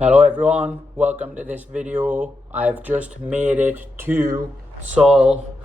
Hello everyone, welcome to this video. I've just made it to Seoul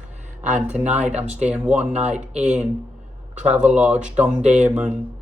and tonight I'm staying one night in Travelodge Dongdaemun.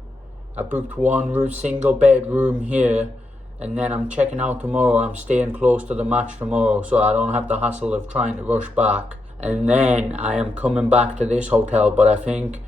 I booked one single bedroom here and then I'm checking out tomorrow. I'm staying close to the match tomorrow so I don't have the hassle of trying to rush back. And then I am coming back to this hotel, but I think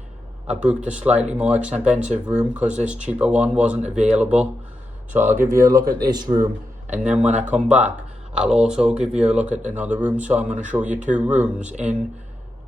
I booked a slightly more expensive room because this cheaper one wasn't available. So I'll give you a look at this room and then when I come back I'll also give you a look at another room. So I'm going to show you two rooms in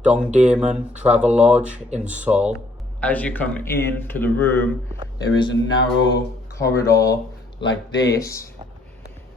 Dongdaemun Travelodge in Seoul. As you come into the room there is a narrow corridor like this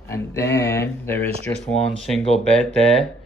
and then there is just one single bed there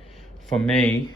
for me,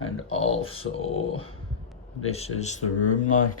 and also this is the room like.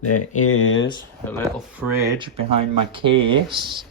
There is a little fridge behind my case.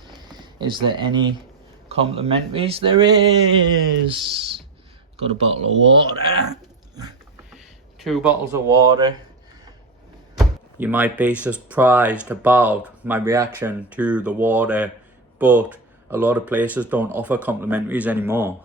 Is there any complimentaries? There is. Got a bottle of water. 2 bottles of water. You might be surprised about my reaction to the water, but a lot of places don't offer complimentaries anymore.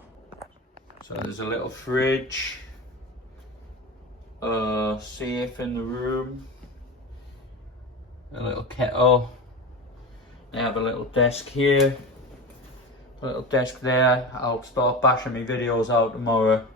So there's a little fridge, a safe in the room, a little kettle. They have a little desk here, a little desk there. I'll start bashing my videos out tomorrow.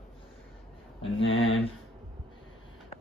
And then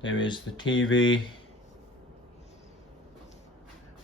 there is the TV.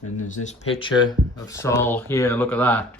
And there's this picture of Seoul here, look at that.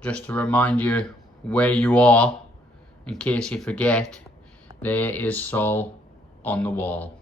Just to remind you where you are, in case you forget, there is Seoul on the wall.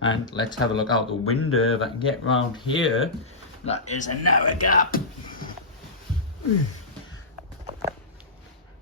And let's have a look out the window if I can get round here. That is a narrow gap.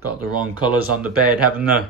Got the wrong colours on the bed, haven't they?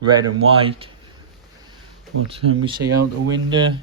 Red and white. What can we see out the window?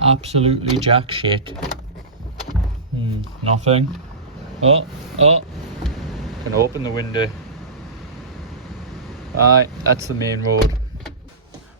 Absolutely jack shit. Nothing. Oh. Can open the window. Right, that's the main road.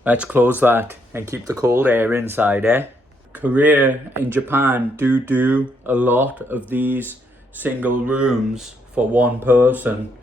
Let's close that and keep the cold air inside, eh? Korea and Japan do a lot of these single rooms for one person.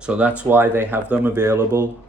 So that's why they have them available.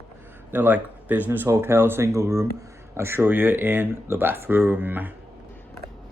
They're like business hotel single room. I'll show you in the bathroom.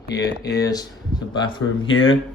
Here is the bathroom here.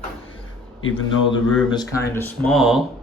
Even though the room is kind of small,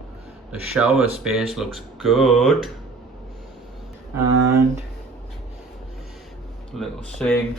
the shower space looks good. And little sink,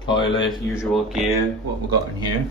toilet, usual gear. What we got in here?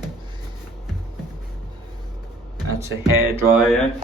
That's a hair dryer,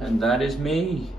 and that is me.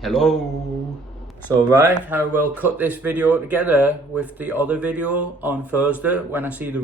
Hello. So right, I will cut this video together with the other video on Thursday when I see the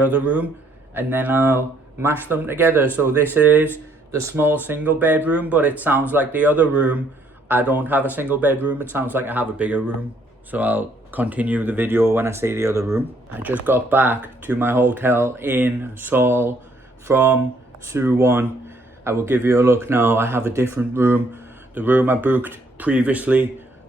other room, and then I'll mash them together. So this is the small single bedroom, but it sounds like the other room. I don't have a single bedroom, it sounds like I have a bigger room. So I'll continue the video when I see the other room. I just got back to my hotel in Seoul from Suwon. I will give you a look now. I have a different room. The room I booked previously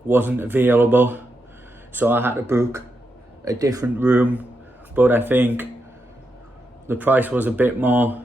wasn't available, so I had to book a different room, but I think the price was a bit more.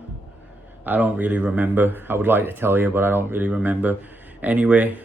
I don't really remember. I would like to tell you, but I don't really remember. Anyway,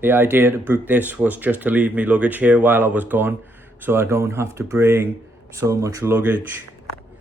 the idea to book this was just to leave me luggage here while I was gone, so I don't have to bring so much luggage.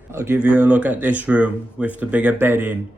I'll give you a look at this room with the bigger bed in.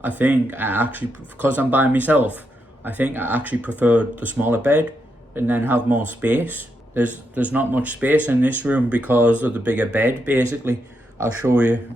I think I actually, because I'm by myself, I think I actually preferred the smaller bed and then have more space. There's not much space in this room because of the bigger bed, basically. I'll show you.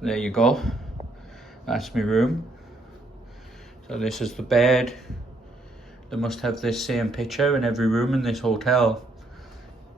There you go. That's my room. So this is the bed. They must have this same picture in every room in this hotel.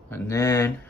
And then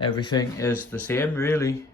everything is the same really.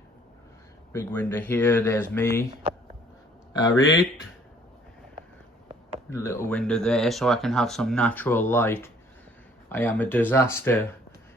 Big window here, there's me. Alright. A little window there so I can have some natural light. I am a disaster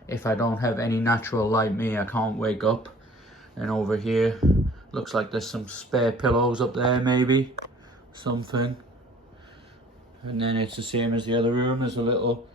if I don't have any natural light. I can't wake up. And over here, looks like there's some spare pillows up there maybe. Something. And then it's the same as the other room. There's a little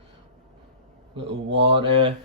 water,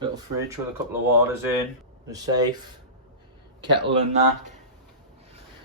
little fridge with a couple of waters in. the safe, kettle and that.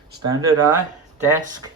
Standard eye, desk.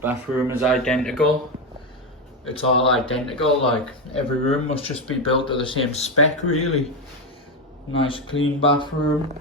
Bathroom is identical. It's all identical, like every room must just be built to the same spec really. Nice clean bathroom.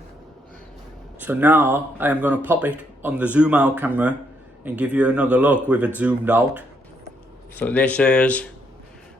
So now I am going to pop it on the zoom out camera and give you another look with it zoomed out. So this is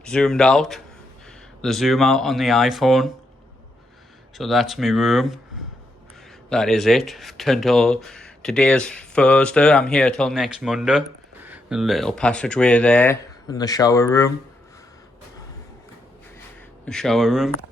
zoomed out, the zoom out on the iPhone. So that's my room. That is it. Until today is Thursday, I'm here till next Monday. A little passageway there in the shower room.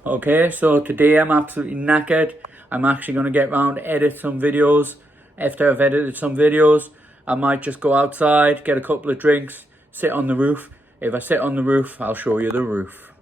Okay, so today I'm absolutely knackered. I'm actually going to get round to edit some videos. After I've edited some videos, I might just go outside, get a couple of drinks, sit on the roof. If I sit on the roof, I'll show you the roof.